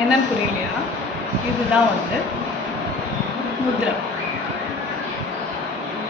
என்னன்னு புரியலையா? இதுதான் வந்து முத்ரா.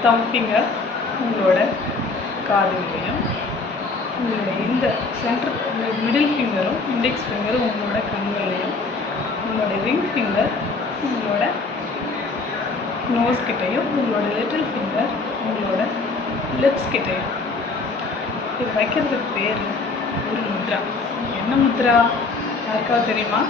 தம் ஃபிங்கர் உங்களோட காதுலையும், உங்களோட இந்த சென்டர் மிடில் ஃபிங்கரும் இண்டெக்ஸ் ஃபிங்கரும் உங்களோட கண்கள்லையும், உங்களோட ரிங் ஃபிங்கர் உங்களோட நோஸ் கிட்டையும், உங்களோட லிட்டில் ஃபிங்கர் உங்களோட லிப்ஸ் கிட்டையும். இது வைக்கிறதுக்கு பேர் ஒரு முத்ரா. என்ன முத்ரா யாருக்காவது தெரியுமா?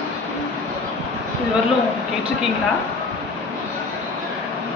இது வரலும் கேட்டிருக்கீங்களா?